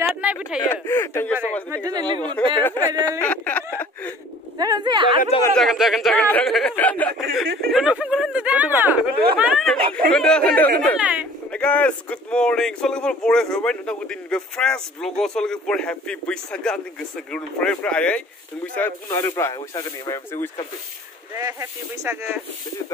बिराद नायबाय थायो दिनै लोगो मोनबाय आरो फाइनालि जागोन जाया guys, good morning. So look for boring hewan tentang udin be fresh vlog. So look for happy bwisagw angin gesa gerun fresh ayai. Dan bwisagw pun ada pra. Bwisagw ni macam saya wiskan tu. Happy bwisagw.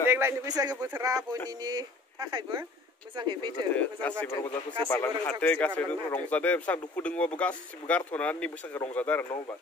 Deglai ni bwisagw putra bonini थाखायबो मोजाङै फैथो गासिबो रंजादों बारलांनो हाथो गासिबो रंजादों सान दुखु दङबाबो गासिबो गारथ'नानै बैसागो रंजादों आरो न' होमबा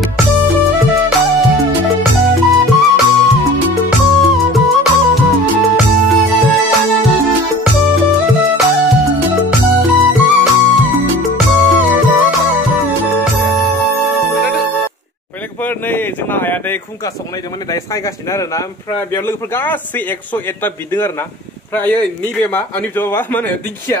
जोंना आया दे खुंखा संनाय दं माने दाय सायगासिनो आरो ना ओमफ्राय बेयाव लोगोफोर गासै 101टा बिदों आरो ना ओमफ्राय आयो नैबे मा आंनि बिथावा मा होनो दिंखिया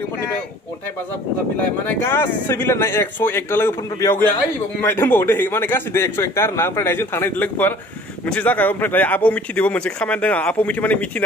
लोगोफोरनिफ्राय अन्थाइ बाजाब खुंखा बिलाइ माने गासै बिलाइना 101टा लोगोफोरनिफ्राय बेयाव गैया ओइ माय दंबावो दे माने गासै 101टा आरो ना ओमफ्राय दाय जों थांनाय लोगोफोर मोनसे जायगायाव ओमफ्राय दाय आब' मिथिदोबो मोनसे खामानि दङ आब' मिथि माने मिथि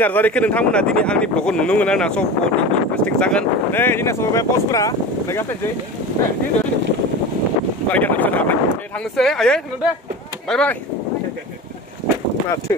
नार्जारिखौ नोंथांमोना दिनै आंनि ब्लगाव नुनो मोनो आरो ना स' इन्टारेस्टिं जागोन नै दिनै सबाय पस्टफोरा गासैनोसै थांनोसै आयै थांनो दे बाय बाय माथो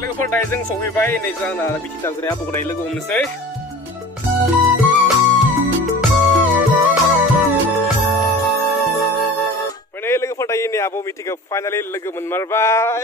लोगोफोर दायो जों सहैबाय नै जोंना बिथि नार्जारि आब'खौ दायो लोगो हमनोसै ini abu Mithi ke finally logo menmarbai.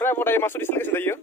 Berapa dah masuk di sini kesini yo?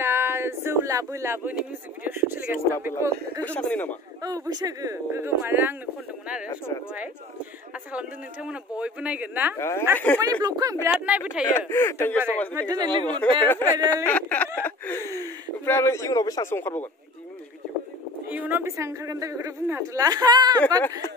Dah jauh labu ni music video shoot lagi sampai kok. Bwisagw ni nama? Oh bwisagw, Gwrbw marang nih kondom mana ada show hai. Asal kalau nengteng mana boy pun naik na. Aku punya blog kan berat naik bertanya. Thank you so much. Macam ni logo finally. Finally, you know bisa song karbogan. इयुनाव बेसेबां ओंखारगोन दा बेखौथ' बुंनो हाथ'ला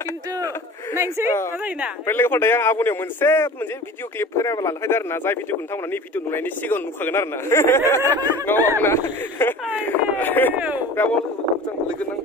खिन्थु नायनोसै मा जायोना ओमफ्राय लोगोफोर दायो आं आब'नियाव मोनसे भिडिअ क्लिप लानो फैदों आरो ना जाय भिडिअखौ नोंथांमोना नै भिडिअ नुनायनि सिगाङाव नुखागोन आरो ना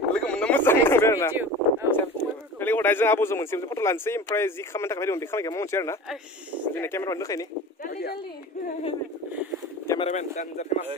लोगो मोनना मोजां मोनबाय आरो ना लोगोफोर दायो जों आब'जों मोनसे फट' लानोसै ओमफ्राय जि खामानि थाखाय फैदों बे खामानिखौ मावनोसै आरो ना जोंना केमेरामेन दंखायो Kameramen dan famous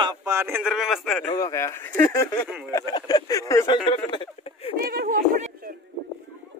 apa Hendra famous nih udah kayak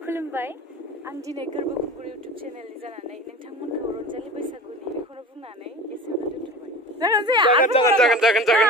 खुलुमबाय आं दिनै गोरबो खुंगुर इउटुब चेनेलनि जानानै नोंथांमोनखौ रंजालि बैसागुनि बेखौनो बुंनानै एसेयावनो दोनथ'बाय जागोन जाया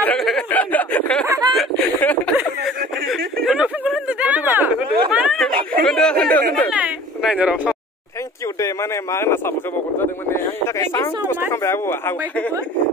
जागोन Thank you deh, mana mana sabar ke bawah jadi mana yang tak kayak sang kos sampai aku,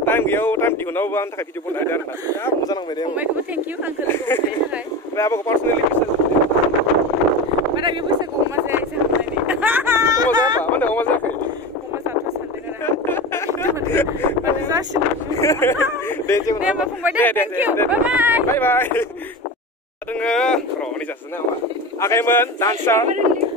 time dia, time dihunau bang tak kayak video pun ada, ya mudah nang beda. Omai kamu thank you uncle. Berapa aku personally bisa. Mana dia bisa kau mas saya sih hamil ini. Kau mas apa? Mana kau mas apa? Kau mas apa santai kan? Mana sih? Dia mau pun beda. Thank you. Bye bye. Bye bye. Dengar, bro ini jasnya apa? Akamen, dancer.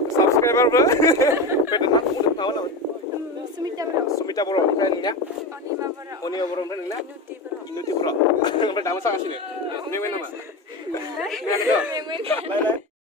Subscriber bro. Pedan aku tahu lah. Sumita bro, friendnya. Oni bro, friendnya. Inuti bro. Sampai dalam sana sini. Mewen nama.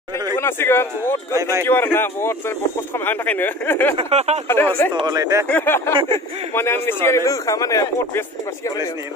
Gimana sih kan? Thank you Arna. Post kami anda kayaknya. Post oleh deh. Mana yang nisi ini lu, mana ya post best masih Koles nih.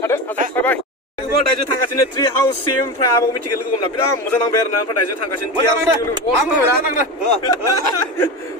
Ada. Bye bye. Kalau dah jatuh tangga sini tree house sim, pernah aku mikir lu gimana? Bilang mudah nang berna, pernah dah jatuh tangga sini tree house sim.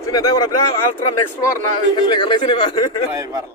Sini ada orang bilang ultra explore, nah ini sini pak.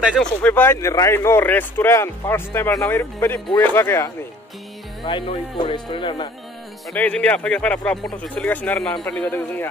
Dalam sofai ini Rhino Restaurant, first time orang everybody bwisagw ya nih, Rhino itu restoran na. Pada izin dia pagi pada pura foto sudah lihat sinar na, empat niza izin ya.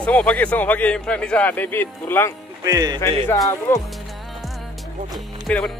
Semua pagi, empat niza David Burlang, empat niza Bulog. Tidak ber.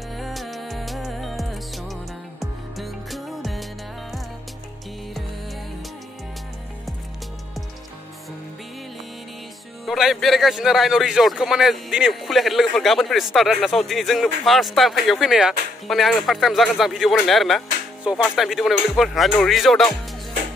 Today beregaसिनो Rhino Resort ko माने दिनै खुलाखै लोगोफोर गाबोननिफ्राय स्टार्ट आरोना स दिनै जोंनो फार्स्ट टाइम फैयो फैनाया माने आङो फार्स्ट टाइम जागोन जां भिडिअ बनायनाय आरोना स फार्स्ट टाइम भिडिअ बनायनाय लोगोफोर Rhino Resort आव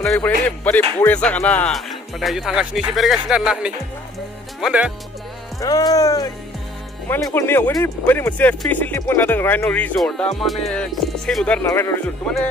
माने बेफोर ओरैबादि बरिया जागोन ना माने दायो थांगासिनो एसे बेरायगासिनो आरोना नै मा होनदो माने लोगोफोर नै ओरैबादि मोनसे फेसिलिटि बनायना दों Rhino Resort दा माने सेलुट आरोना Rhino Resort को माने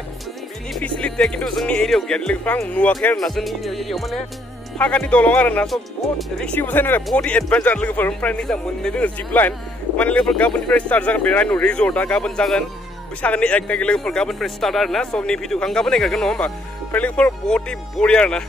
बिनि फेसिलिटिया खिन्थु जोंनि एरियायाव गैया लोगोफोर आं नुवाखै आरोना जोंनि एरियायाव माने फागानि दलं आरोना स बहुत रिक्सिबो जायो नालाय बहुत एडभेन्सार लोगोफोर ओमफ्राय निजा मोननै दोङो जिप लाइन माने लोगोफोर गाबोननिफ्राय स्टार्ट जागोन बे Rhino Resort गाबोन जागोन बैसागोनि 1 तारिख लोगोफोर गाबोननिफ्राय स्टार्ट आरोना स नि भिडिअखौ आं गाबोन नायगोन नङा होमबा ओमफ्राय लोगोफोर बहुत बरिया आरोना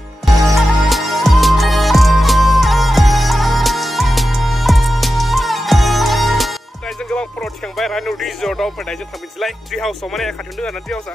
जों गोबां फट' थिखांबाय Rhino Resort आव ओमफ्राय दायो जों थांफिनसैलाय ट्री हाउसआव माने खाथियावनो दङ आरोना ट्री हाउसआ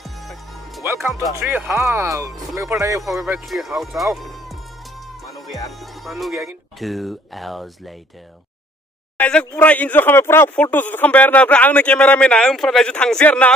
वेलकाम टु ट्री हाउस लोगोफोर दायो फैबाय ट्री हाउसआव Manu gaya 2 hours later. Ajak pura enjoy khambai pura photo shoot khambai arna pura angna cameraman a umfra dai thangse arna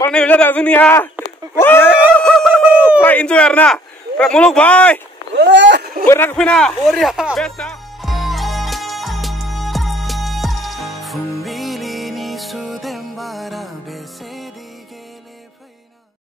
parne hoja da juni ha pura enjoy arna pura muluk bhai borak phina best